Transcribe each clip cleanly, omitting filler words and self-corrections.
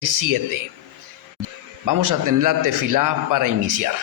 7. Vamos a tener la tefilá para iniciar.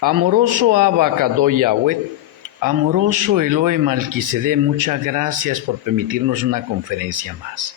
Amoroso Abacado Yahweh, amoroso Elohe Malquisedec, muchas gracias por permitirnos una conferencia más.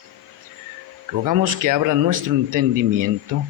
Rogamos que abra nuestro entendimiento,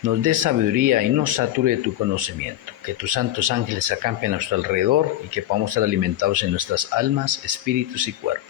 nos dé sabiduría y nos sature de tu conocimiento, que tus santos ángeles acampen a nuestro alrededor y que podamos ser alimentados en nuestras almas, espíritus y cuerpos.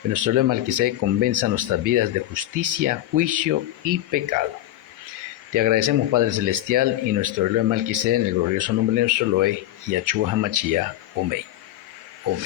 Que nuestro Elohe Malquisedec convenza nuestras vidas de justicia, juicio y pecado. Te agradecemos, Padre Celestial, y nuestro Elohe Malquisedec, en el glorioso nombre de nuestro Elohe, Yahshua HaMashiach, Amén. Amén.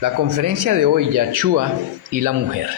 La conferencia de hoy, Yahshua y la mujer.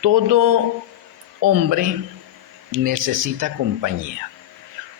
Todo hombre necesita compañía,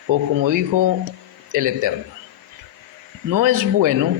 o como dijo el Eterno, no es bueno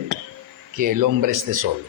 que el hombre esté solo,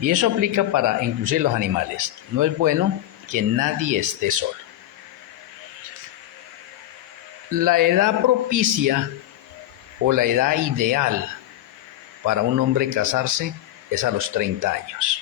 y eso aplica para inclusive los animales. No es bueno que nadie esté solo. La edad propicia o la edad ideal para un hombre casarse es a los 30 años.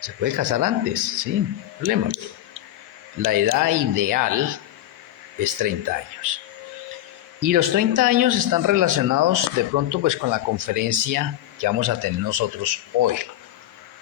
Se puede casar antes, sí, no hay problema. La edad ideal es 30 años. Y los 30 años están relacionados de pronto pues con la conferencia que vamos a tener nosotros hoy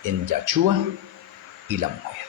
en Yahshua y la mujer.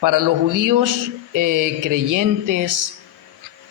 Para los judíos creyentes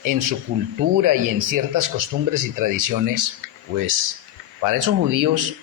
en su cultura y en ciertas costumbres y tradiciones, pues para esos judíos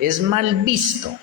es mal visto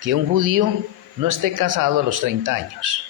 que un judío no esté casado a los 30 años.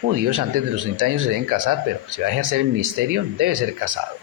Judíos antes de los 30 años se deben casar, pero si va a ejercer el ministerio debe ser casado.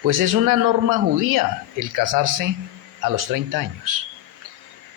Pues es una norma judía el casarse a los 30 años.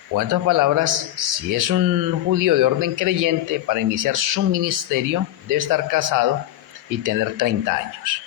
O en otras palabras, si es un judío de orden creyente, para iniciar su ministerio debe estar casado y tener 30 años.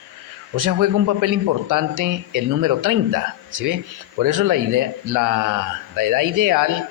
O sea, juega un papel importante el número 30, ¿sí ve? Por eso la edad ideal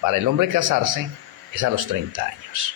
para el hombre casarse es a los 30 años.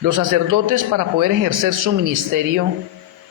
Los sacerdotes, para poder ejercer su ministerio,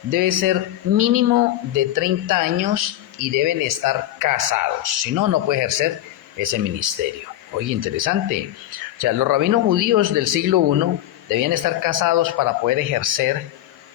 debe ser mínimo de 30 años y deben estar casados. Si no, no puede ejercer ese ministerio. Oye, interesante. O sea, los rabinos judíos del siglo I debían estar casados para poder ejercer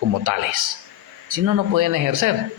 como tales. Si no, no podían ejercer.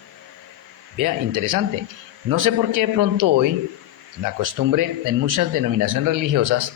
Vea, interesante. No sé por qué de pronto hoy la costumbre en muchas denominaciones religiosas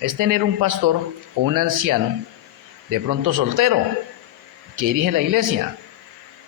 es tener un pastor o un anciano de pronto soltero que dirige la iglesia.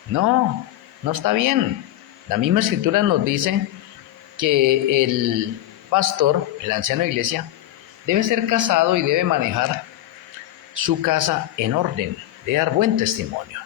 No, no está bien. La misma escritura nos dice que el pastor, el anciano de la iglesia, debe ser casado y debe manejar su casa en orden, debe dar buen testimonio.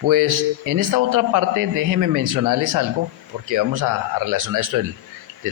Pues en esta otra parte déjenme mencionarles algo, porque vamos a relacionar esto del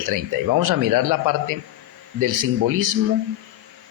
30 y vamos a mirar la parte del simbolismo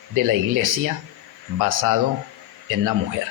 de la iglesia basado en la mujer.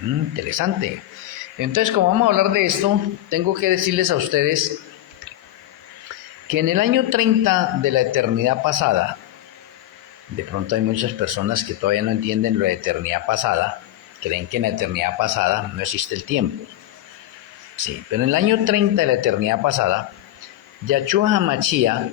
Interesante. Entonces, como vamos a hablar de esto, tengo que decirles a ustedes que en el año 30 de la eternidad pasada, de pronto hay muchas personas que todavía no entienden lo de eternidad pasada, creen que en la eternidad pasada no existe el tiempo. Sí, pero en el año 30 de la eternidad pasada, Yahshua HaMashiach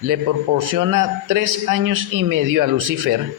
le proporciona 3 años y medio a Lucifer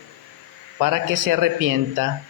para que se arrepienta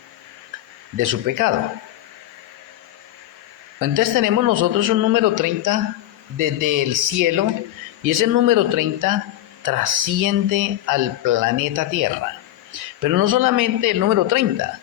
de su pecado. Entonces tenemos nosotros un número 30 desde el cielo, y ese número 30 trasciende al planeta Tierra. Pero no solamente el número 30,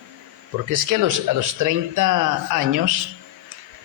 porque es que a los 30 años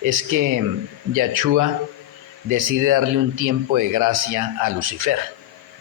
es que Yahshua decide darle un tiempo de gracia a Lucifer,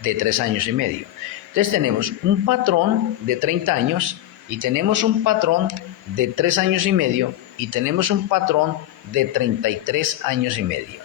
de 3 años y medio. Entonces tenemos un patrón de 30 años, y tenemos un patrón de 3 años y medio, y tenemos un patrón de 33 años y medio.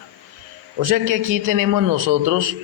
O sea que aquí tenemos nosotros,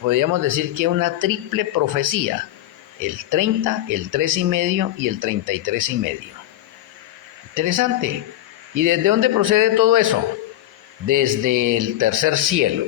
podríamos decir que una triple profecía: el 30, el 3 y medio y el 33 y medio. Interesante. ¿Y desde dónde procede todo eso? Desde el tercer cielo.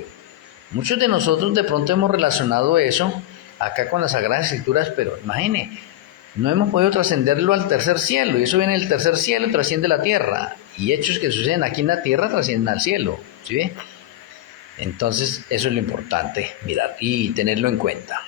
Muchos de nosotros de pronto hemos relacionado eso acá con las Sagradas Escrituras, pero imagine, no hemos podido trascenderlo al tercer cielo, y eso viene del tercer cielo, trasciende la tierra, y hechos que suceden aquí en la tierra trascienden al cielo, ¿sí ve? Entonces, eso es lo importante, mirar y tenerlo en cuenta.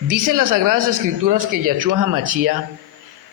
Dicen las Sagradas Escrituras que Yahshua HaMashiach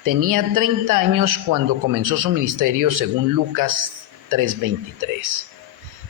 tenía 30 años cuando comenzó su ministerio, según Lucas 3:23.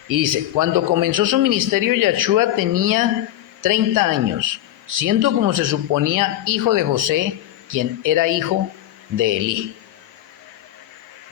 Y dice, cuando comenzó su ministerio, Yahshua tenía 30 años, siendo como se suponía hijo de José, quien era hijo de Elí.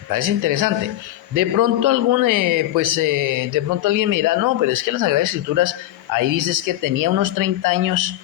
Me parece interesante. De pronto de pronto alguien me dirá, no, pero es que las Sagradas Escrituras, ahí dices que tenía unos 30 años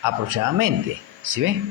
aproximadamente, ¿sí ve?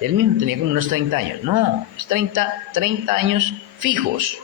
Él mismo tenía como unos 30 años. No, es 30 años fijos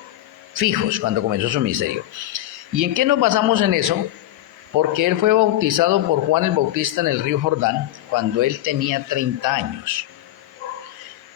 cuando comenzó su ministerio. ¿Y en qué nos basamos en eso? Porque él fue bautizado por Juan el Bautista en el río Jordán cuando él tenía 30 años.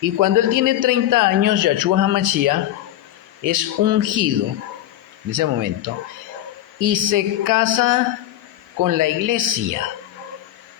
Y cuando él tiene 30 años, Yahshua HaMashiach es ungido en ese momento y se casa con la iglesia.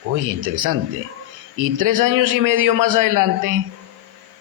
Oye, interesante. Y 3 años y medio más adelante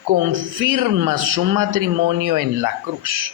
confirma su matrimonio en la cruz.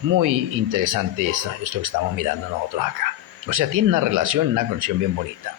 Muy interesante esto que estamos mirando nosotros acá. O sea, tiene una relación, una conexión bien bonita.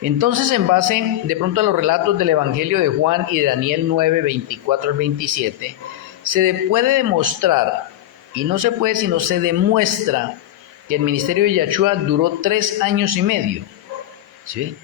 Entonces, en base de pronto a los relatos del Evangelio de Juan y de Daniel 9, 24 al 27, se puede demostrar, y no se puede, sino se demuestra, que el ministerio de Yahshua duró 3 años y medio. ¿Sí?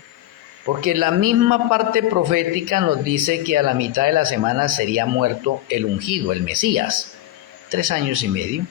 Porque la misma parte profética nos dice que a la mitad de la semana sería muerto el ungido, el Mesías. 3 años y medio.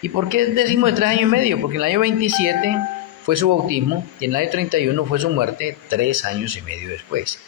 ¿Y por qué decimos de 3 años y medio? Porque en el año 27 fue su bautismo y en el año 31 fue su muerte 3 años y medio después.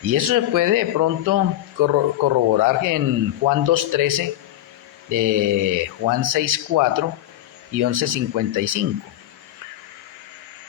Y eso se puede de pronto corroborar en Juan 2.13, Juan 6.4 y 11.55.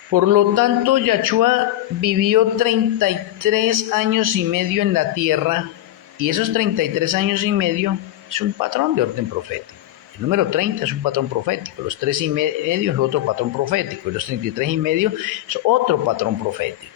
Por lo tanto, Yahshua vivió 33 años y medio en la tierra, y esos 33 años y medio es un patrón de orden profético. El número 30 es un patrón profético, los 3 y medio es otro patrón profético, y los 33 y medio es otro patrón profético.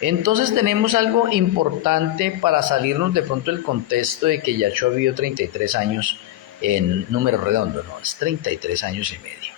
Entonces tenemos algo importante para salirnos de pronto del contexto de que Yahshua vivió 33 años en número redondo, no, es 33 años y medio.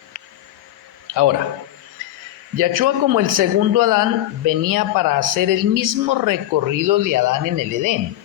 Ahora, Yahshua, como el segundo Adán, venía para hacer el mismo recorrido de Adán en el Edén.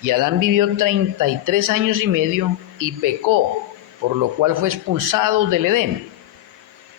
Y Adán vivió 33 años y medio y pecó, por lo cual fue expulsado del Edén.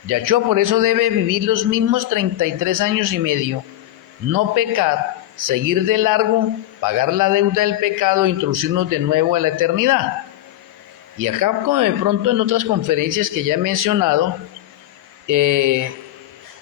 Yahshua por eso debe vivir los mismos 33 años y medio, no pecar, seguir de largo, pagar la deuda del pecado e introducirnos de nuevo a la eternidad. Y acá, como de pronto en otras conferencias que ya he mencionado,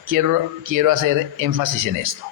quiero hacer énfasis en esto.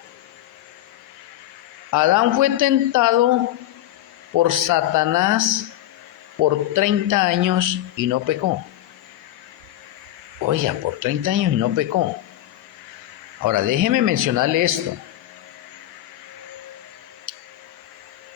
Adán fue tentado por Satanás por 30 años y no pecó. Oiga, por 30 años y no pecó. Ahora, déjeme mencionarle esto.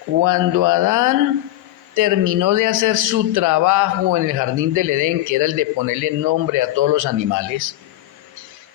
Cuando Adán terminó de hacer su trabajo en el jardín del Edén, que era el de ponerle nombre a todos los animales,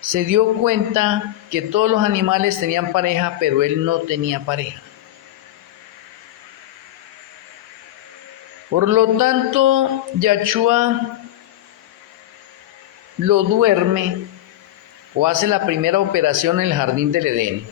se dio cuenta que todos los animales tenían pareja, pero él no tenía pareja. Por lo tanto, Yahshua lo duerme o hace la primera operación en el jardín del Edén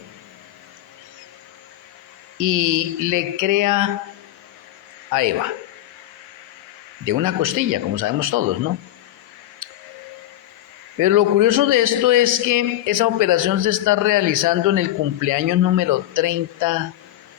y le crea a Eva de una costilla, como sabemos todos, ¿no? Pero lo curioso de esto es que esa operación se está realizando en el cumpleaños número 30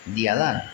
de Adán.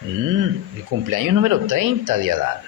El cumpleaños número 30 de Adán.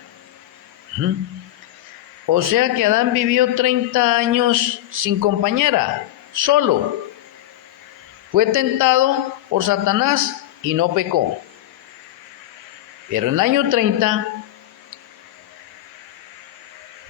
O sea que Adán vivió 30 años sin compañera, solo. Fue tentado por Satanás y no pecó. Pero en el año 30,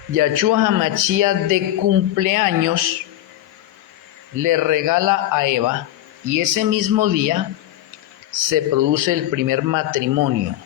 Yahshua HaMashiach de cumpleaños le regala a Eva, y ese mismo día se produce el primer matrimonio,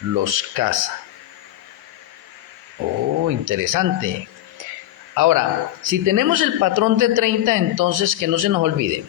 los casa. Oh, interesante. Ahora, si tenemos el patrón de 30, entonces que no se nos olvide.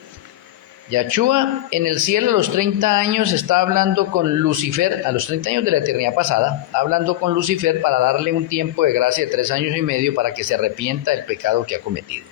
Yahshua en el cielo a los 30 años está hablando con Lucifer, a los 30 años de la eternidad pasada, hablando con Lucifer para darle un tiempo de gracia de 3 años y medio para que se arrepienta del pecado que ha cometido.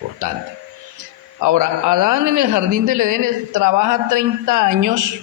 Importante. Ahora, Adán en el jardín del Edén trabaja 30 años,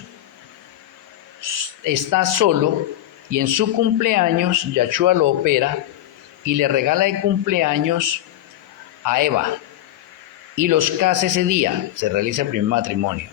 está solo, y en su cumpleaños Yahshua lo opera y le regala de cumpleaños a Eva. Y los casa ese día, se realiza el primer matrimonio.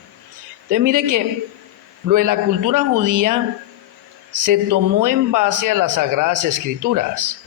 Entonces mire que lo de la cultura judía se tomó en base a las Sagradas Escrituras,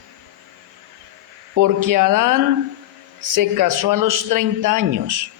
porque Adán se casó a los 30 años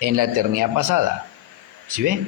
en la eternidad pasada. ¿Sí ve?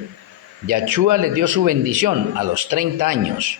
Yahshua le dio su bendición a los 30 años.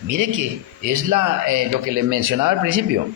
Mire que es lo que le mencionaba al principio.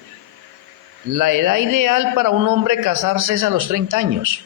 La edad ideal para un hombre casarse es a los 30 años.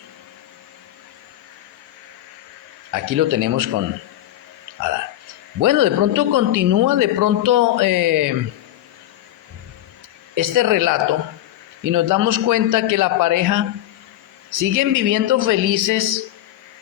Aquí lo tenemos con Adán. Bueno, de pronto continúa, este relato y nos damos cuenta que la pareja siguen viviendo felices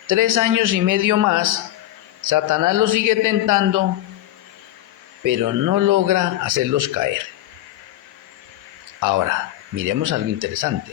3 años y medio más. Satanás los sigue tentando, pero no logra hacerlos caer. Ahora, miremos algo interesante.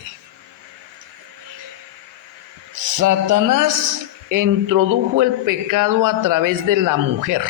Satanás introdujo el pecado a través de la mujer.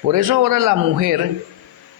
Por eso ahora la mujer,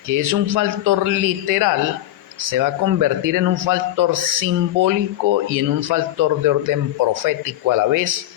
que es un factor literal, se va a convertir en un factor simbólico y en un factor de orden profético a la vez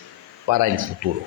para el futuro,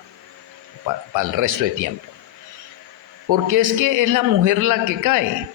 para el resto de tiempo. Porque es que es la mujer la que cae.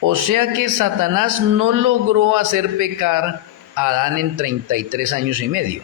O sea que Satanás no logró hacer pecar a Adán en 33 años y medio.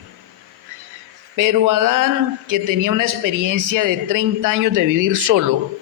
Pero Adán, que tenía una experiencia de 30 años de vivir solo,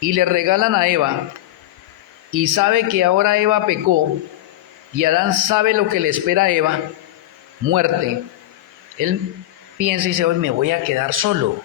y le regalan a Eva, y sabe que ahora Eva pecó, y Adán sabe lo que le espera a Eva, muerte, él piensa y dice, hoy me voy a quedar solo.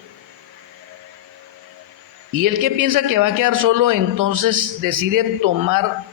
Y el que piensa que va a quedar solo, entonces decide tomar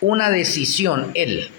una decisión, él,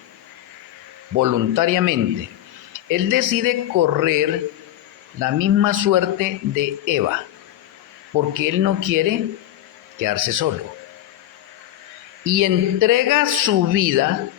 voluntariamente. Él decide correr la misma suerte de Eva, porque él no quiere quedarse solo. Y entrega su vida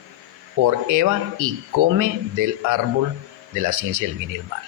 por Eva y come del árbol de la ciencia del bien y el mal.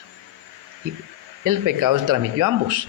Y el pecado se transmitió a ambos.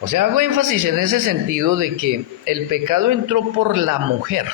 O sea, hago énfasis en ese sentido de que el pecado entró por la mujer.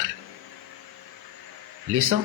¿Listo?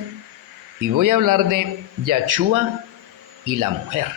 Y voy a hablar de Yahshua y la mujer.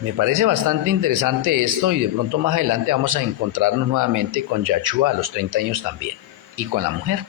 Me parece bastante interesante esto y de pronto más adelante vamos a encontrarnos nuevamente con Yahshua a los 30 años también y con la mujer.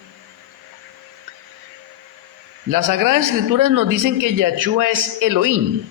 Las Sagradas Escrituras nos dicen que Yahshua es Elohim,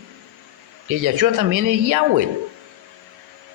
que Yahshua también es Yahweh,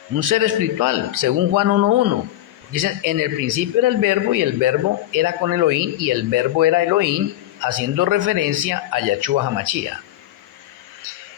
un ser espiritual, según Juan 1:1. Dicen, en el principio era el verbo y el verbo era con Elohim y el verbo era Elohim, haciendo referencia a Yahshua HaMashiach.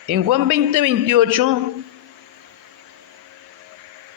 En Juan 20:28,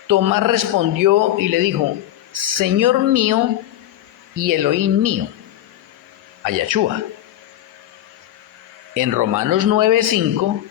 Tomás respondió y le dijo, Señor mío y Elohim mío, a Yahshua. En Romanos 9:5,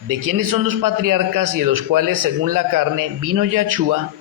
¿de quiénes son los patriarcas y de los cuales según la carne vino Yahshua,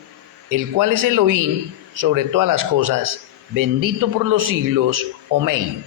el cual es Elohim sobre todas las cosas, bendito por los siglos, amén?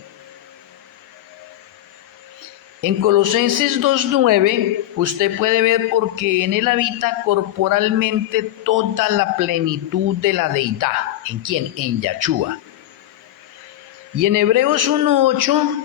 En Colosenses 2:9 usted puede ver porque en él habita corporalmente toda la plenitud de la deidad. ¿En quién? En Yahshua. Y en Hebreos 1:8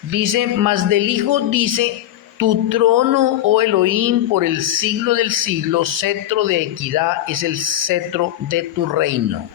dice, mas del Hijo dice, tu trono, oh Elohim, por el siglo del siglo, cetro de equidad es el cetro de tu reino.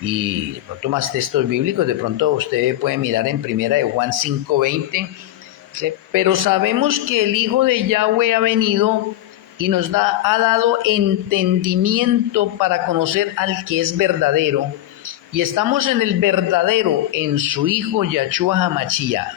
Y de pronto más textos bíblicos, de pronto usted puede mirar en primera de Juan 5:20, pero sabemos que el Hijo de Yahweh ha venido y nos ha dado entendimiento para conocer al que es verdadero, y estamos en el verdadero, en su Hijo Yahshua HaMashiach.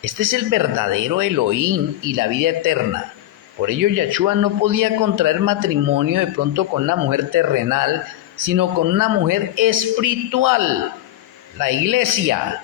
Este es el verdadero Elohim y la vida eterna. Por ello Yachua no podía contraer matrimonio de pronto con una mujer terrenal, sino con una mujer espiritual, la iglesia.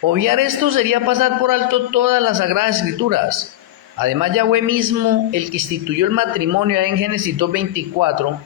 Obviar esto sería pasar por alto todas las Sagradas Escrituras. Además, Yahweh mismo, el que instituyó el matrimonio en Génesis 2:24,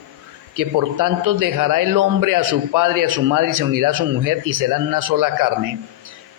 que por tanto dejará el hombre a su padre y a su madre y se unirá a su mujer y serán una sola carne,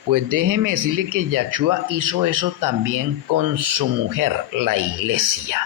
pues déjeme decirle que Yachua hizo eso también con su mujer, la iglesia.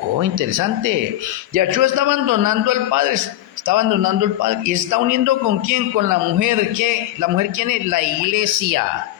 Oh, interesante. Yachua está abandonando al padre, y se está uniendo ¿con quién? Con la mujer. ¿Qué? ¿La mujer quién es? La iglesia.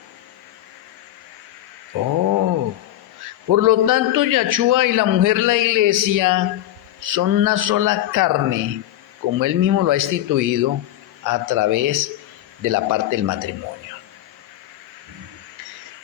Oh. Por lo tanto, Yachua y la mujer, la iglesia, son una sola carne, como él mismo lo ha instituido a través de la parte del matrimonio.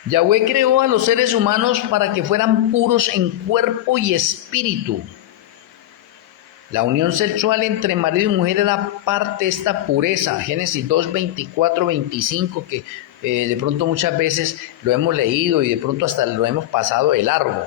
Yahweh creó a los seres humanos para que fueran puros en cuerpo y espíritu. La unión sexual entre marido y mujer era parte de esta pureza. Génesis 2, 24, 25, que de pronto muchas veces lo hemos leído y de pronto hasta lo hemos pasado de largo.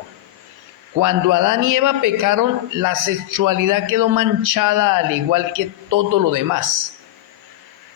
Cuando Adán y Eva pecaron, la sexualidad quedó manchada al igual que todo lo demás.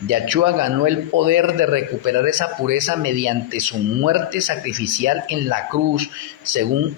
Yachua ganó el poder de recuperar esa pureza mediante su muerte sacrificial en la cruz, según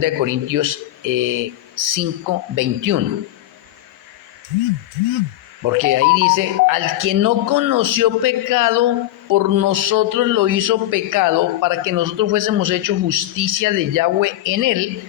de Corintios 5:21. Porque ahí dice, al que no conoció pecado, por nosotros lo hizo pecado, para que nosotros fuésemos hechos justicia de Yahweh en él.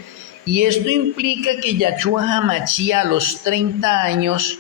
Y esto implica que Yachua Hamashia a los 30 años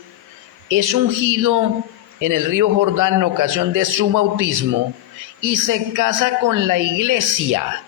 es ungido en el río Jordán en ocasión de su bautismo y se casa con la iglesia.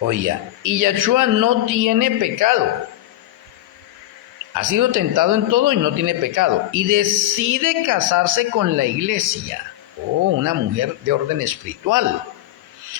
Oiga, y Yachua no tiene pecado. Ha sido tentado en todo y no tiene pecado. Y decide casarse con la iglesia. Oh, una mujer de orden espiritual.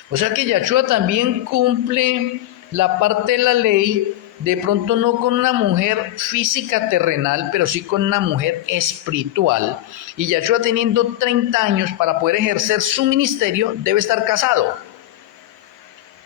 O sea que Yachua también cumple la parte de la ley, de pronto no con una mujer física terrenal, pero sí con una mujer espiritual. Y Yachua, teniendo 30 años para poder ejercer su ministerio, debe estar casado.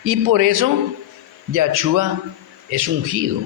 Y por eso Yachua es ungido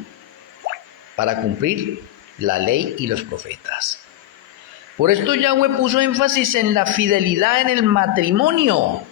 para cumplir la ley y los profetas. Por esto Yahweh puso énfasis en la fidelidad en el matrimonio.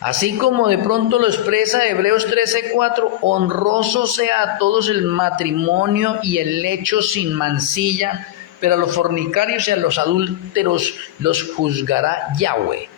Así como de pronto lo expresa Hebreos 13:4, honroso sea a todos el matrimonio y el lecho sin mancilla, pero a los fornicarios y a los adúlteros los juzgará Yahweh.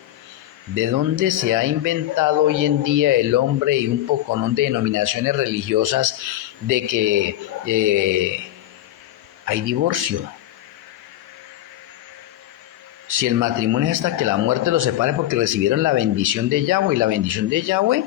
¿De dónde se ha inventado hoy en día el hombre y un poconón de denominaciones religiosas de que hay divorcio? Si el matrimonio es hasta que la muerte los separe, porque recibieron la bendición de Yahweh, y la bendición de Yahweh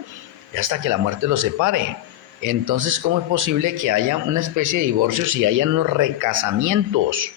es hasta que la muerte los separe. Entonces, ¿cómo es posible que haya una especie de divorcio si hayan unos recasamientos?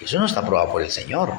Eso no está aprobado por el Señor.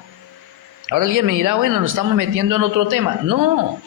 Ahora alguien me dirá, bueno, nos estamos metiendo en otro tema. No,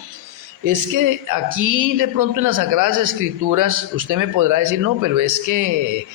es que aquí de pronto en las Sagradas Escrituras usted me podrá decir, no, pero es que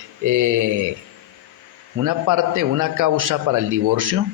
una causa para el divorcio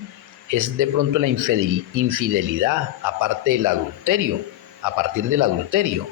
es de pronto la infidelidad, aparte del adulterio, a partir del adulterio.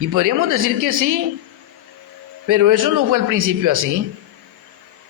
Y podríamos decir que sí, pero eso no fue al principio así.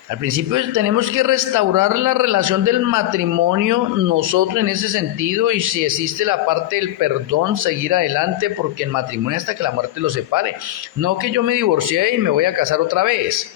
Al principio tenemos que restaurar la relación del matrimonio nosotros en ese sentido, y si existe la parte del perdón, seguir adelante, porque el matrimonio hasta que la muerte los separe. No que yo me divorcié y me voy a casar otra vez.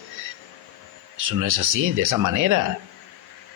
Eso no es así, de esa manera.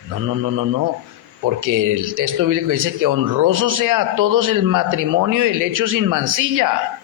No. Porque el texto bíblico dice que honroso sea a todos el matrimonio y el hecho sin mancilla.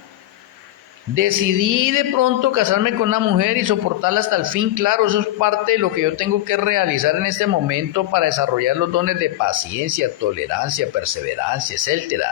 Decidí de pronto casarme con una mujer y soportarla hasta el fin, claro, eso es parte de lo que yo tengo que realizar en este momento para desarrollar los dones de paciencia, tolerancia, perseverancia, etc.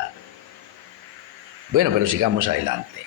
Bueno, pero sigamos adelante.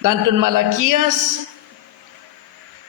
Tanto en Malaquías,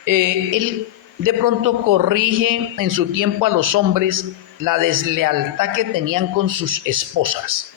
él de pronto corrige en su tiempo a los hombres la deslealtad que tenían con sus esposas.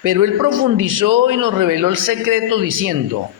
Pero él profundizó y nos reveló el secreto diciendo,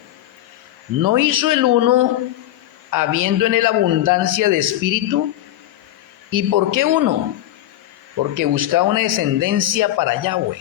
¿no hizo el uno habiendo en él abundancia de espíritu? ¿Y por qué uno? Porque buscaba una descendencia para Yahweh.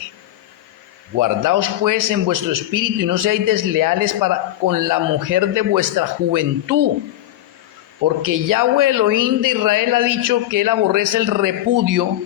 Guardaos pues en vuestro espíritu y no seáis desleales para con la mujer de vuestra juventud, porque Yahweh Elohim de Israel ha dicho que él aborrece el repudio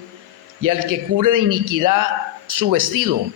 y al que cubre de iniquidad su vestido.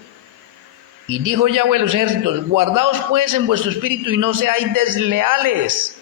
Y dijo Yahweh a los ejércitos: guardaos pues en vuestro espíritu y no seáis desleales.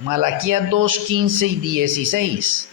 Malaquías 2, 15 y 16.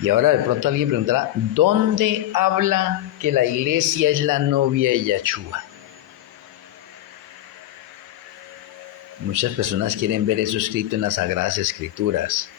Y ahora de pronto alguien preguntará: ¿dónde habla que la iglesia es la novia de Yahshua? Muchas personas quieren ver eso escrito en las Sagradas Escrituras,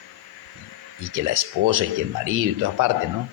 y que la esposa y que el marido y toda parte, ¿no?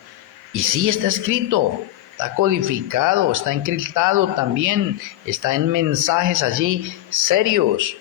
Y sí está escrito, está codificado, está encriptado también, está en mensajes allí serios,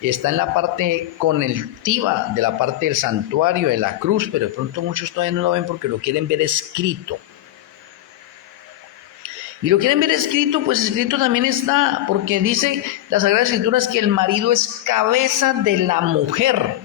está en la parte conectiva de la parte del santuario, de la cruz, pero de pronto muchos todavía no lo ven porque lo quieren ver escrito. Y lo quieren ver escrito, pues escrito también está, porque dice las Sagradas Escrituras que el marido es cabeza de la mujer,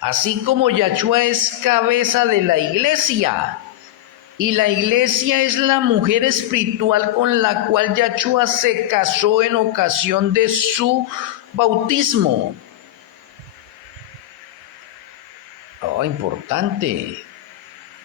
así como Yahshua es cabeza de la iglesia. Y la iglesia es la mujer espiritual con la cual Yahshua se casó en ocasión de su bautismo. Oh, importante.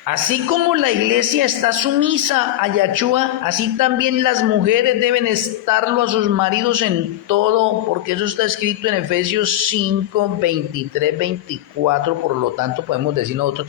Así como la iglesia está sumisa a Yahshua, así también las mujeres deben estarlo a sus maridos en todo, porque eso está escrito en Efesios 5, 23, 24, por lo tanto podemos decir nosotros,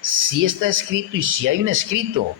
sí está escrito y sí hay un escrito,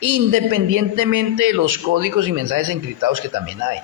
independientemente de los códigos y mensajes encriptados que también hay.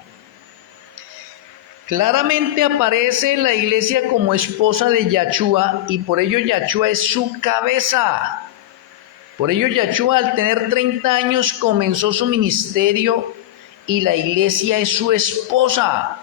Claramente aparece la iglesia como esposa de Yahshua y por ello Yahshua es su cabeza. Por ello Yahshua al tener 30 años comenzó su ministerio y la iglesia es su esposa.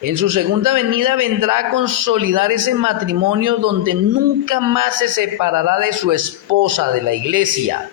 En su segunda venida vendrá a consolidar ese matrimonio donde nunca más se separará de su esposa, de la iglesia.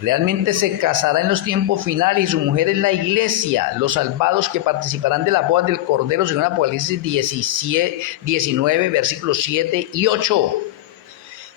Realmente se casará en los tiempos finales y su mujer es la iglesia, los salvados que participarán de las bodas del Cordero, según Apocalipsis 19, versículos 7 y 8.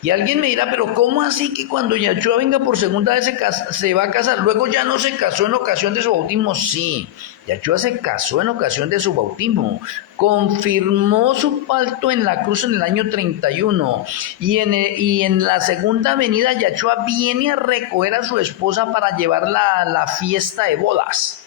Y alguien me dirá, pero ¿cómo así que cuando Yahshua venga por segunda vez se va a casar? Luego ya no se casó en ocasión de su bautismo. Sí, Yahshua se casó en ocasión de su bautismo. Confirmó su pacto en la cruz en el año 31. Y en la segunda venida Yahshua viene a recoger a su esposa para llevarla a la fiesta de bodas.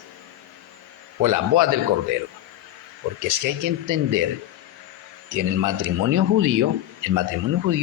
O las bodas del Cordero. Porque es que hay que entender que en el matrimonio judío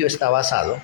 está basado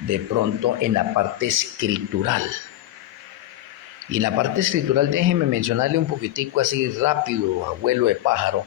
de pronto en la parte escritural. Y en la parte escritural déjeme mencionarle un poquitico así rápido, abuelo de pájaro.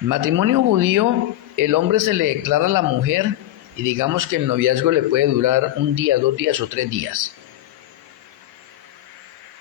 El matrimonio judío, el hombre se le declara a la mujer y digamos que el noviazgo le puede durar 1 día, 2 días o 3 días.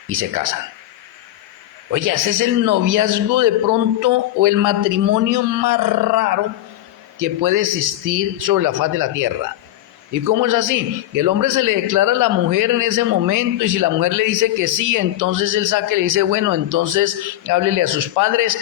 Y se casan. Oye, ese es el noviazgo de pronto o el matrimonio más raro que puede existir sobre la faz de la tierra. ¿Y cómo es así? El hombre se le declara a la mujer en ese momento y si la mujer le dice que sí, entonces él saca y le dice, bueno, entonces háblele a sus padres,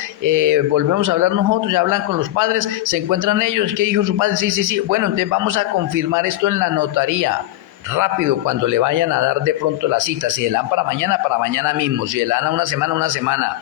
volvemos a hablar nosotros, ya hablan con los padres, se encuentran ellos, ¿qué dijo su padre? Sí, bueno, entonces vamos a confirmar esto en la notaría. Rápido cuando le vayan a dar de pronto la cita, si le dan para mañana mismo, si le dan a una semana,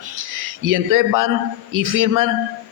y entonces van y firman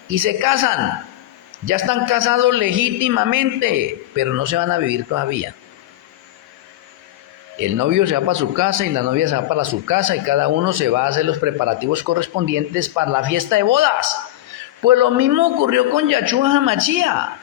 y se casan, ya están casados legítimamente, pero no se van a vivir todavía. El novio se va para su casa y la novia se va para su casa y cada uno se va a hacer los preparativos correspondientes para la fiesta de bodas. Pues lo mismo ocurrió con Yahshua HaMashiach.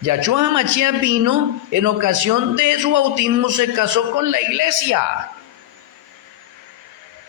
Yahshua HaMashiach vino en ocasión de su bautismo, se casó con la iglesia.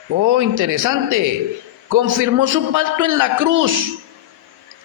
Oh, interesante. Confirmó su pacto en la cruz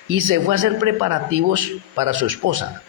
y se fue a hacer preparativos para su esposa.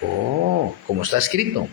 Oh, como está escrito.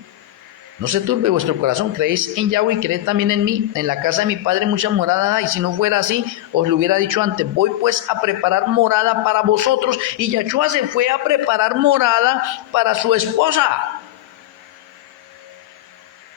No se turbe vuestro corazón, creéis en Yahweh y creed también en mí. En la casa de mi padre muchas moradas hay, y si no fuera así, os lo hubiera dicho antes. Voy pues a preparar morada para vosotros. Y Yahshua se fue a preparar morada para su esposa.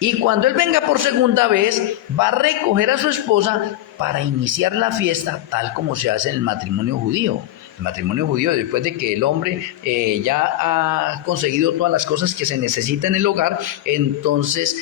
Y cuando él venga por segunda vez, va a recoger a su esposa para iniciar la fiesta tal como se hace en el matrimonio judío. El matrimonio judío, después de que el hombre ya ha conseguido todas las cosas que se necesitan en el hogar, entonces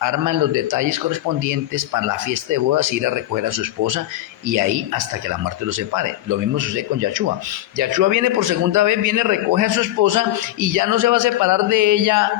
arman los detalles correspondientes para la fiesta de bodas, ir a recoger a su esposa y ahí hasta que la muerte los separe. Lo mismo sucede con Yahshua. Yahshua viene por segunda vez, viene, recoge a su esposa y ya no se va a separar de ella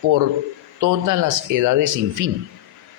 por todas las edades sin fin.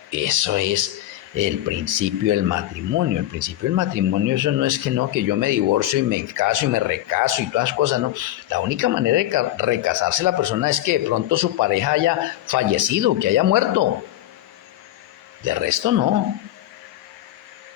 Eso es el principio del matrimonio. El principio del matrimonio, eso no es que yo me divorcio y me caso y me recaso y todas las cosas, no. La única manera de recasarse la persona es que de pronto su pareja haya fallecido, que haya muerto. De resto no.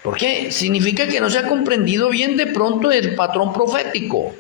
¿Por qué? Significa que no se ha comprendido bien de pronto el patrón profético.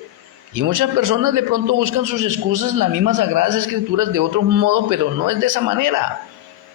Y muchas personas de pronto buscan sus excusas en las mismas Sagradas Escrituras de otro modo, pero no es de esa manera.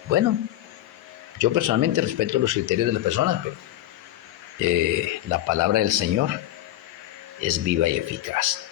Bueno, yo personalmente respeto los criterios de las personas, pero la palabra del Señor es viva y eficaz.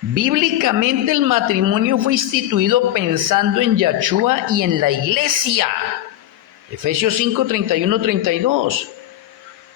Bíblicamente el matrimonio fue instituido pensando en Yahshua y en la iglesia. Efesios 5, 31, 32.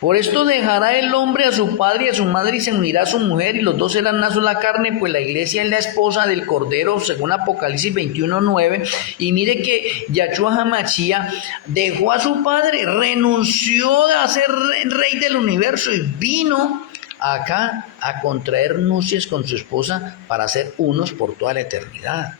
Por esto dejará el hombre a su padre y a su madre y se unirá a su mujer y los dos serán una sola carne, pues la iglesia es la esposa del Cordero, según Apocalipsis 21, 9. Y mire que Yahshua HaMashiach dejó a su padre, renunció a ser rey del universo y vino acá a contraer nupcias con su esposa para ser unos por toda la eternidad.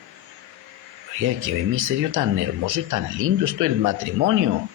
Oye, qué misterio tan hermoso y tan lindo esto del matrimonio.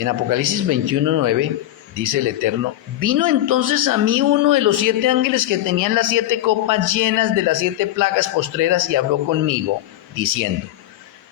En Apocalipsis 21:9 dice el Eterno: vino entonces a mí uno de los 7 ángeles que tenían las 7 copas llenas de las 7 plagas postreras y habló conmigo, diciendo: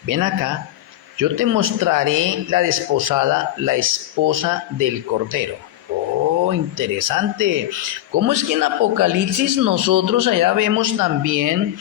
ven acá, yo te mostraré la desposada, la esposa del Cordero. Oh, interesante. ¿Cómo es que en Apocalipsis nosotros allá vemos también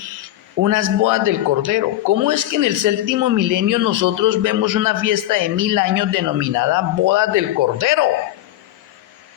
unas bodas del Cordero? ¿Cómo es que en el 7º milenio nosotros vemos una fiesta de 1000 años denominada bodas del Cordero?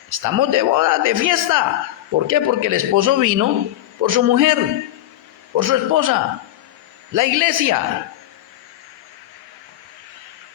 Estamos de bodas, de fiesta. ¿Por qué? Porque el esposo vino por su mujer, por su esposa, la iglesia.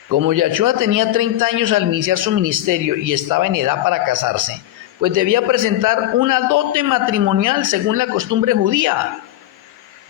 Como Yahshua tenía 30 años al iniciar su ministerio y estaba en edad para casarse, pues debía presentar una dote matrimonial según la costumbre judía.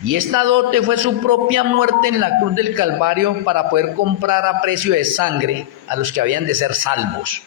Y esta dote fue su propia muerte en la cruz del Calvario para poder comprar a precio de sangre a los que habían de ser salvos,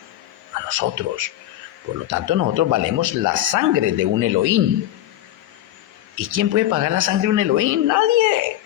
a nosotros. Por lo tanto, nosotros valemos la sangre de un Elohim. ¿Y quién puede pagar la sangre de un Elohim? Nadie.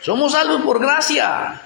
Somos salvos por gracia.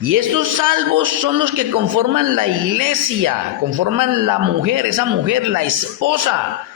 Y estos salvos son los que conforman la iglesia, conforman la mujer, esa mujer, la esposa.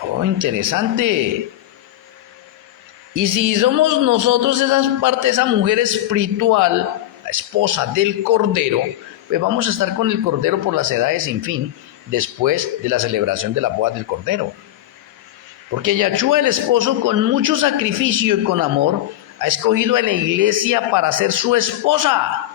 Oh, interesante. Y si somos nosotros esa parte, esa mujer espiritual, la esposa del Cordero, pues vamos a estar con el Cordero por las edades sin fin, después de la celebración de la boda del Cordero. Porque Yahshua, el esposo, con mucho sacrificio y con amor, ha escogido a la iglesia para ser su esposa.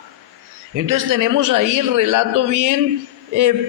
Entonces tenemos ahí el relato bien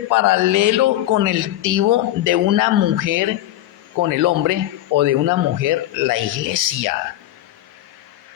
paralelo con el tipo de una mujer con el hombre o de una mujer la iglesia.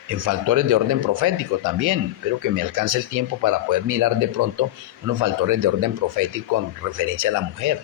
En factores de orden profético también. Espero que me alcance el tiempo para poder mirar de pronto unos factores de orden profético en referencia a la mujer.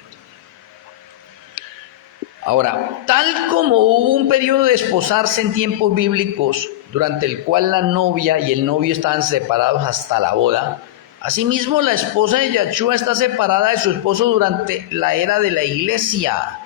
Ahora, tal como hubo un periodo de esposarse en tiempos bíblicos, durante el cual la novia y el novio estaban separados hasta la boda, asimismo la esposa de Yahshua está separada de su esposo durante la era de la iglesia.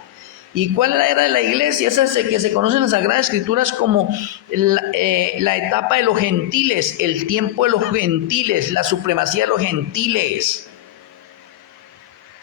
¿Y cuál es la era de la iglesia? Esa que se conoce en las Sagradas Escrituras como la etapa de los gentiles, el tiempo de los gentiles, la supremacía de los gentiles.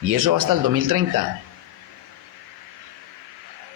Y eso hasta el 2030.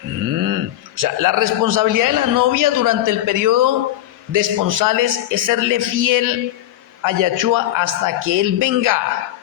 O sea, la responsabilidad de la novia durante el periodo de esponsales es serle fiel a Yahshua hasta que Él venga.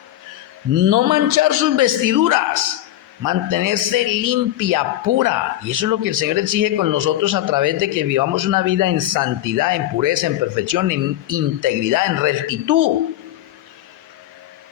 No manchar sus vestiduras, mantenerse limpia, pura. Y eso es lo que el Señor exige con nosotros a través de que vivamos una vida en santidad, en pureza, en perfección, en integridad, en rectitud.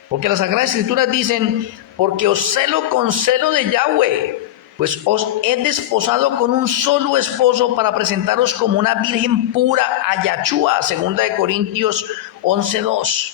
Porque las Sagradas Escrituras dicen: porque os celo con celo de Yahweh. pues os he desposado con un solo esposo para presentaros como una virgen pura a Yachúa, 2 Corintios 11:2.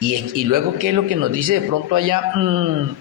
Y luego, ¿qué es lo que nos dice de pronto allá?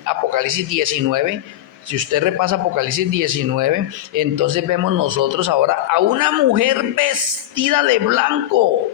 Apocalipsis 19. Si usted repasa Apocalipsis 19, entonces vemos nosotros ahora a una mujer vestida de blanco,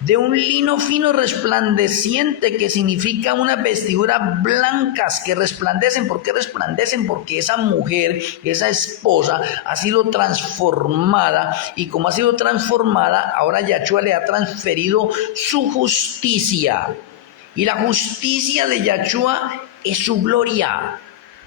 de un lino fino resplandeciente, que significa unas vestiduras blancas que resplandecen. ¿Por qué resplandecen? Porque esa mujer, esa esposa, ha sido transformada, y como ha sido transformada, ahora Yachúa le ha transferido su justicia. Y la justicia de Yachúa es su gloria.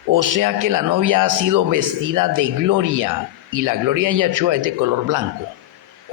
O sea que la novia ha sido vestida de gloria, y la gloria de Yachúa es de color blanco.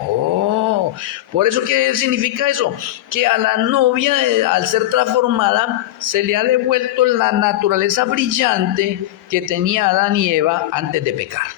Oh, por eso, ¿qué significa eso? Que a la novia, al ser transformada, se le ha devuelto la naturaleza brillante que tenía Adán y Eva antes de pecar.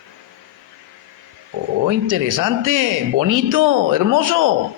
Oh, interesante, bonito, hermoso,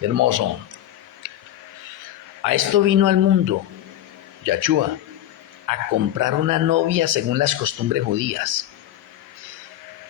hermoso. A esto vino al mundo Yachúa, a comprar una novia según las costumbres judías.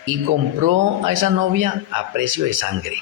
Y compró a esa novia a precio de sangre.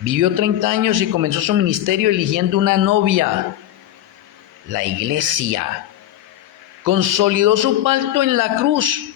Vivió 30 años y comenzó su ministerio eligiendo una novia, la iglesia. Consolidó su pacto en la cruz.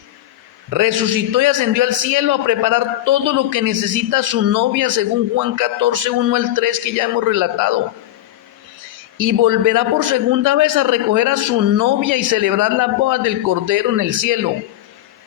Resucitó y ascendió al cielo a preparar todo lo que necesita su novia, según Juan 14:1-3, que ya hemos relatado. Y volverá por segunda vez a recoger a su novia y celebrar las bodas del Cordero en el cielo.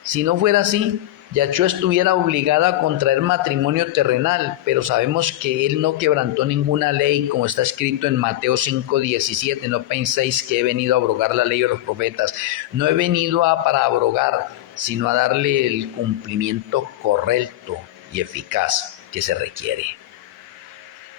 Si no fuera así, Yachúa estuviera obligada a contraer matrimonio terrenal, pero sabemos que él no quebrantó ninguna ley, como está escrito en Mateo 5:17. No penséis que he venido a abrogar la ley de los profetas. No he venido para abrogar, sino a darle el cumplimiento correcto y eficaz que se requiere.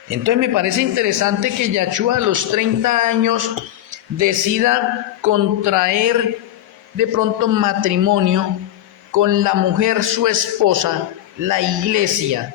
Entonces me parece interesante que Yachúa a los 30 años decida contraer de pronto matrimonio con la mujer, su esposa, la iglesia,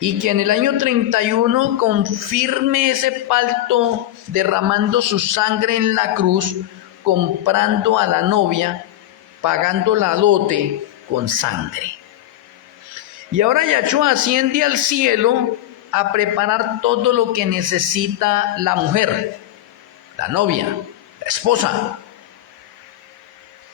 y que en el año 31 confirme ese pacto derramando su sangre en la cruz, comprando a la novia, pagando la dote con sangre. Y ahora Yachúa asciende al cielo a preparar todo lo que necesita la mujer, la novia, la esposa.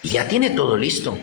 Y ya tiene todo listo.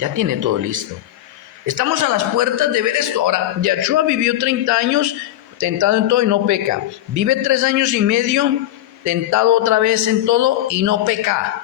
Ya tiene todo listo. Estamos a las puertas de ver esto. Ahora, Yachúa vivió 30 años tentado en todo y no peca. Vive 3 años y medio tentado otra vez en todo y no peca.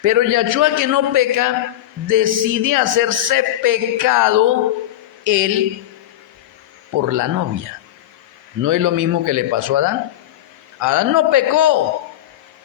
Pero Yachúa, que no peca, decide hacerse pecado él por la novia. ¿No es lo mismo que le pasó a Adán? Adán no pecó,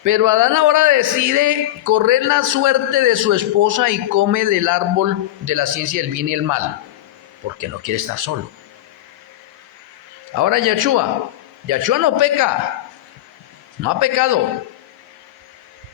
pero Adán ahora decide correr la suerte de su esposa y come del árbol de la ciencia del bien y el mal, porque no quiere estar solo. Ahora Yachúa no peca, no ha pecado,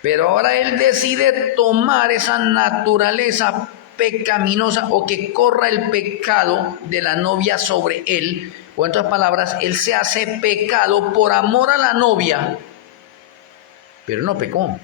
pero ahora él decide tomar esa naturaleza pecaminosa, o que corra el pecado de la novia sobre él, o en otras palabras, él se hace pecado por amor a la novia, pero no pecó.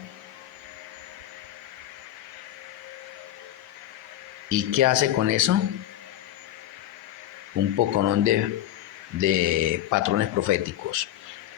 ¿Y qué hace con eso? Un poconón de patrones proféticos.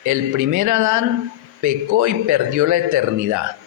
El primer Adán pecó y perdió la eternidad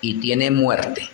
y tiene muerte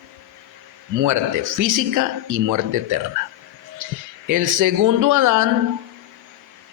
física y muerte eterna. El segundo Adán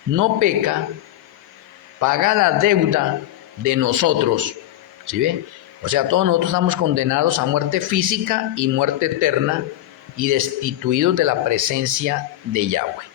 no peca, paga la deuda de nosotros, ¿sí ve? O sea, todos nosotros estamos condenados a muerte física y muerte eterna y destituidos de la presencia de Yahweh.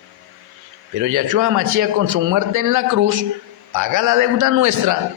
Pero Yahshua HaMashiach, con su muerte en la cruz, paga la deuda nuestra.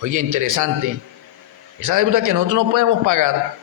Oye, interesante, esa deuda que nosotros no podemos pagar,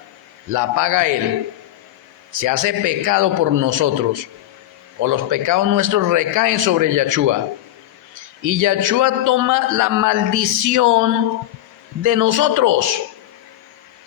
la paga Él, se hace pecado por nosotros, o los pecados nuestros recaen sobre Yahshua, y Yahshua toma la maldición de nosotros.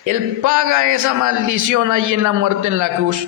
Él paga esa maldición allí en la muerte en la cruz.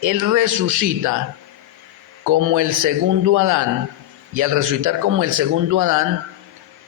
Él resucita como el segundo Adán, y al resucitar como el segundo Adán,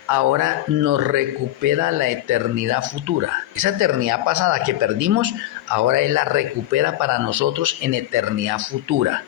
ahora nos recupera la eternidad futura. Esa eternidad pasada que perdimos, ahora Él la recupera para nosotros en eternidad futura.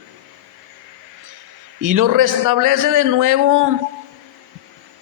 Y nos restablece de nuevo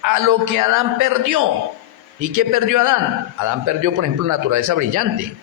a lo que Adán perdió. ¿Y qué perdió Adán? Adán perdió, por ejemplo, naturaleza brillante.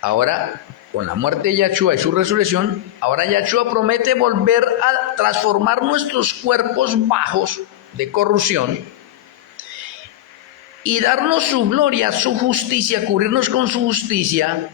Ahora, con la muerte de Yahshua y su resurrección, ahora Yahshua promete volver a transformar nuestros cuerpos bajos de corrupción y darnos su gloria, su justicia, cubrirnos con su justicia,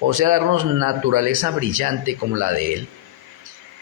o sea, darnos naturaleza brillante como la de Él.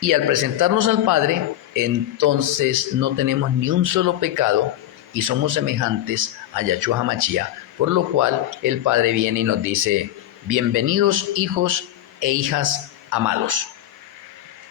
Y al presentarnos al Padre, entonces no tenemos ni un solo pecado y somos semejantes a Yahshua HaMashiach, por lo cual el Padre viene y nos dice: bienvenidos hijos e hijas amados.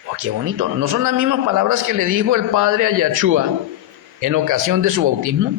Oh, qué bonito. ¿No son las mismas palabras que le dijo el Padre a Yahshua en ocasión de su bautismo?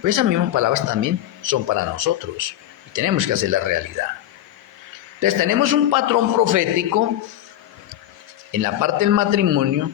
Pues esas mismas palabras también son para nosotros y tenemos que hacer la realidad. Entonces tenemos un patrón profético en la parte del matrimonio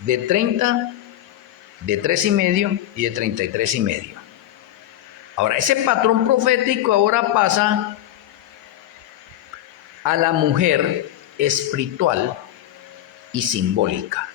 de 30, de 3,5 y de 33,5. Ahora, ese patrón profético ahora pasa a la mujer espiritual y simbólica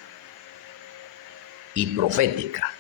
y profética.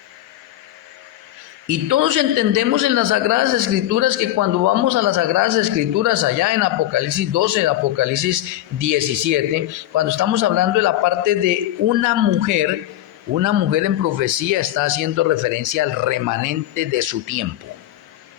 Y todos entendemos en las Sagradas Escrituras que cuando vamos a las Sagradas Escrituras, allá en Apocalipsis 12, Apocalipsis 17, cuando estamos hablando de la parte de una mujer en profecía está haciendo referencia al remanente de su tiempo,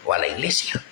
o a la iglesia.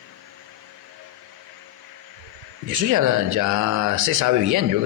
Eso ya se sabe bien. Yo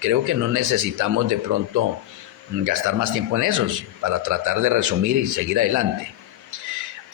creo que no necesitamos de pronto gastar más tiempo en eso para tratar de resumir y seguir adelante.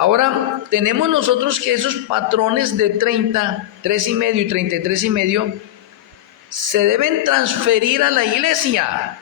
Ahora, tenemos nosotros que esos patrones de 30, 3,5 y 33,5 se deben transferir a la iglesia.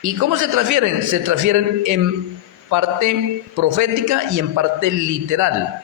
¿Y cómo se transfieren? Se transfieren en parte profética y en parte literal.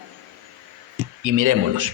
Y miremoslos.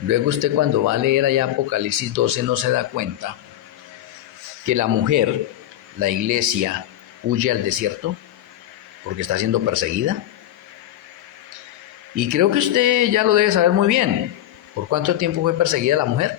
Luego usted cuando va a leer allá Apocalipsis 12 no se da cuenta que la mujer, la iglesia, huye al desierto porque está siendo perseguida. Y creo que usted ya lo debe saber muy bien. ¿Por cuánto tiempo fue perseguida la mujer?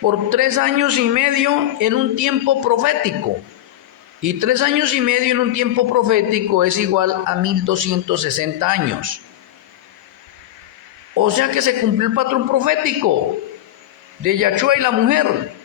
Por 3 años y medio en un tiempo profético. Y 3 años y medio en un tiempo profético es igual a 1260 años. O sea que se cumplió el patrón profético de Yahshua y la mujer.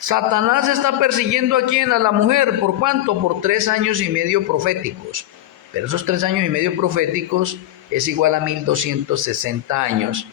Satanás está persiguiendo a quién, a la mujer. ¿Por cuánto? Por 3 años y medio proféticos. Pero esos 3 años y medio proféticos es igual a 1260 años.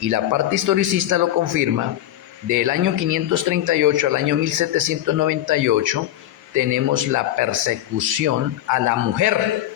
Y la parte historicista lo confirma. Del año 538 al año 1798 tenemos la persecución a la mujer.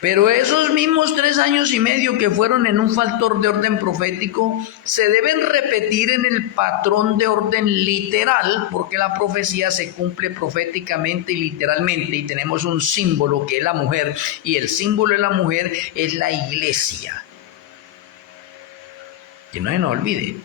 Pero esos mismos 3 años y medio que fueron en un factor de orden profético se deben repetir en el patrón de orden literal, porque la profecía se cumple proféticamente y literalmente, y tenemos un símbolo que es la mujer, y el símbolo de la mujer es la iglesia. Que no se nos olvide.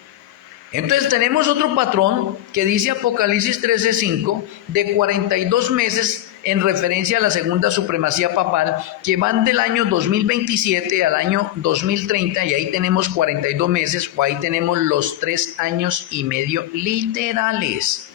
Entonces tenemos otro patrón que dice Apocalipsis 13:5 de 42 meses en referencia a la segunda supremacía papal, que van del año 2027 al año 2030, y ahí tenemos 42 meses, o ahí tenemos los 3 años y medio literales.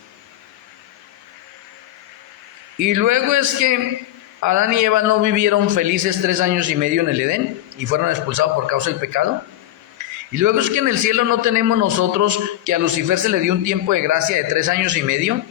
Y luego es que Adán y Eva no vivieron felices 3 años y medio en el Edén y fueron expulsados por causa del pecado. Y luego es que en el cielo no tenemos nosotros que a Lucifer se le dio un tiempo de gracia de 3 años y medio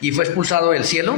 y fue expulsado del cielo.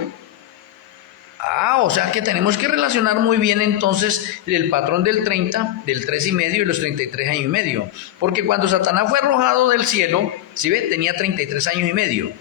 O sea que tenemos que relacionar muy bien entonces el patrón del 30, del 3 y medio y los 33 años y medio. Porque cuando Satanás fue arrojado del cielo, ¿sí ve? Tenía 33 años y medio.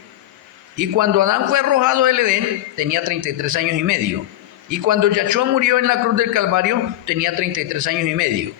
Y cuando Adán fue arrojado del Edén, tenía 33 años y medio. Y cuando Yahshua murió en la cruz del Calvario, tenía 33 años y medio.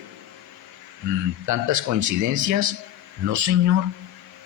¿Tantas coincidencias? No, señor.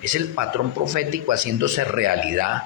Es el patrón profético haciéndose realidad,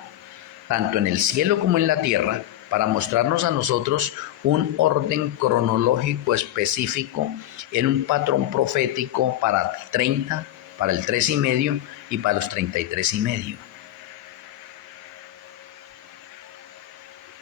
tanto en el cielo como en la tierra, para mostrarnos a nosotros un orden cronológico específico en un patrón profético para 30, para el 3,5 y para los 33,5.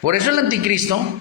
Por eso el anticristo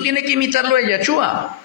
tiene que imitar lo de Yahshua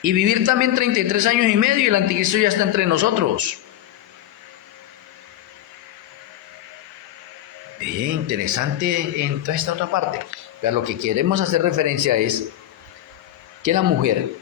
y vivir también 33 años y medio, y el anticristo ya está entre nosotros. Bien, interesante en toda esta otra parte. Pero lo que queremos hacer referencia es que la mujer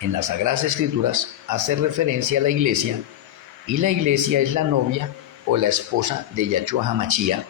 en las Sagradas Escrituras hace referencia a la iglesia, y la iglesia es la novia o la esposa de Yahshua HaMashiach,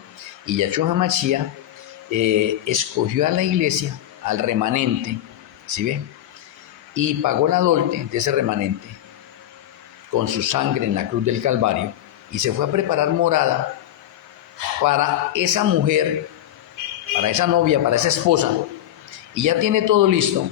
y Yahshua HaMashiach escogió a la iglesia, al remanente, ¿sí ve? Y pagó la dote de ese remanente con su sangre en la cruz del Calvario, y se fue a preparar morada para esa mujer, para esa novia, para esa esposa, y ya tiene todo listo,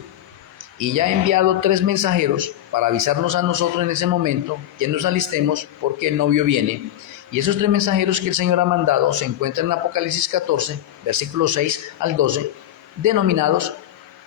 y ya ha enviado 3 mensajeros para avisarnos a nosotros en ese momento que nos alistemos porque el novio viene. Y esos 3 mensajeros que el Señor ha mandado se encuentran en Apocalipsis 14, versículos 6 al 12, denominados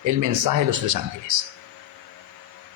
el mensaje de los 3 ángeles.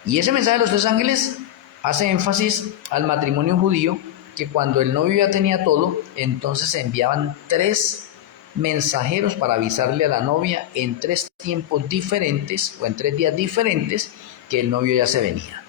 Y ese mensaje de los 3 ángeles hace énfasis al matrimonio judío, que cuando el novio ya tenía todo, entonces se enviaban 3 mensajeros para avisarle a la novia en 3 tiempos diferentes o en 3 días diferentes que el novio ya se venía.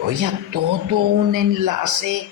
Oiga, todo un enlace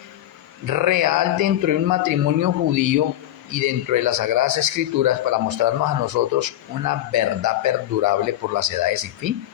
real dentro de un matrimonio judío y dentro de las Sagradas Escrituras para mostrarnos a nosotros una verdad perdurable por las edades sin fin.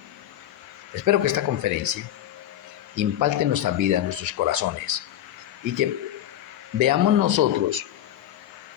Espero que esta conferencia impacte en nuestras vidas, en nuestros corazones, y que veamos nosotros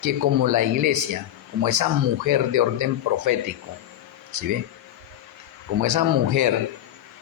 que como la iglesia, como esa mujer de orden profético, ¿sí ve? Como esa mujer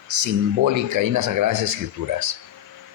simbólica en las Sagradas Escrituras,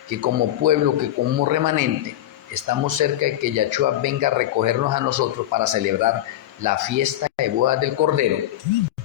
que como pueblo, que como remanente, estamos cerca de que Yahshua venga a recogernos a nosotros para celebrar la fiesta de bodas del Cordero,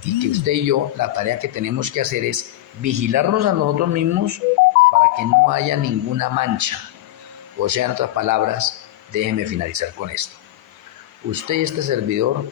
y que usted y yo, la tarea que tenemos que hacer es vigilarnos a nosotros mismos para que no haya ninguna mancha. O sea, en otras palabras, déjeme finalizar con esto. Usted y este servidor,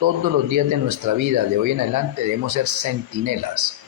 todos los días de nuestra vida, de hoy en adelante, debemos ser centinelas,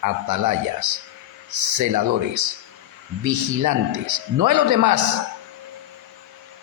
atalayas, celadores, vigilantes, no de los demás,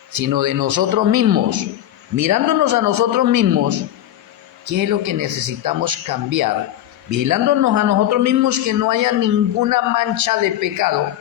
sino de nosotros mismos, mirándonos a nosotros mismos, qué es lo que necesitamos cambiar, vigilándonos a nosotros mismos que no haya ninguna mancha de pecado,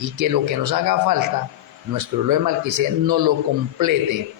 y que lo que nos haga falta, nuestro Elohim Malquisedec nos lo complete,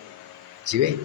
¿sí ve?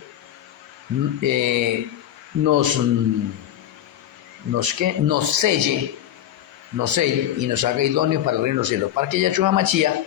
Nos selle y nos haga idóneos para el reino de los cielos, para que Yahshua HaMashiach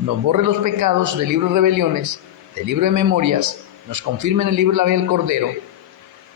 nos borre los pecados del libro de rebeliones, del libro de memorias, nos confirme en el libro de la vida del Cordero,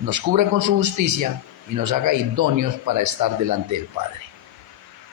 nos cubra con su justicia y nos haga idóneos para estar delante del Padre.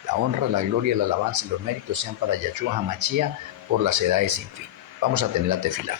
La honra, la gloria, la alabanza y los méritos sean para Yahshua HaMashiach por las edades sin fin. Vamos a tener la tefilá.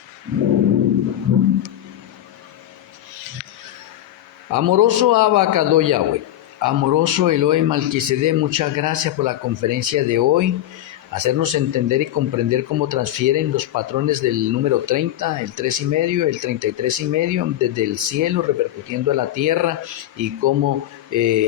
Amoroso Abba Kadosh Yahweh, amoroso Elohim Malquisedec, muchas gracias por la conferencia de hoy, hacernos entender y comprender cómo transfieren los patrones del número 30, el 3,5, el 33,5, desde el cielo repercutiendo a la tierra, y cómo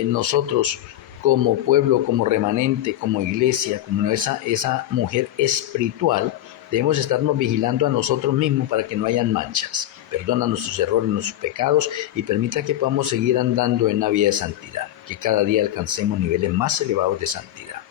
nosotros como pueblo, como remanente, como iglesia, como esa mujer espiritual, debemos estarnos vigilando a nosotros mismos para que no hayan manchas. Perdona nuestros errores, nuestros pecados, y permita que podamos seguir andando en la vida de santidad, que cada día alcancemos niveles más elevados de santidad.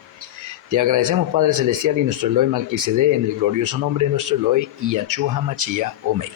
Te agradecemos, Padre Celestial, y nuestro Elohim Malquisedec, en el glorioso nombre de nuestro Elohim y Yahshua HaMashiach. Amén.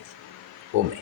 Amén.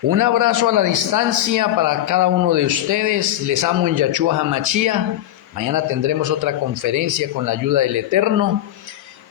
Un abrazo a la distancia para cada uno de ustedes. Les amo en Yahshua HaMashiach. Mañana tendremos otra conferencia con la ayuda del Eterno.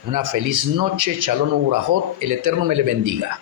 Una feliz noche. Shalom Ubrajot. El Eterno me le bendiga.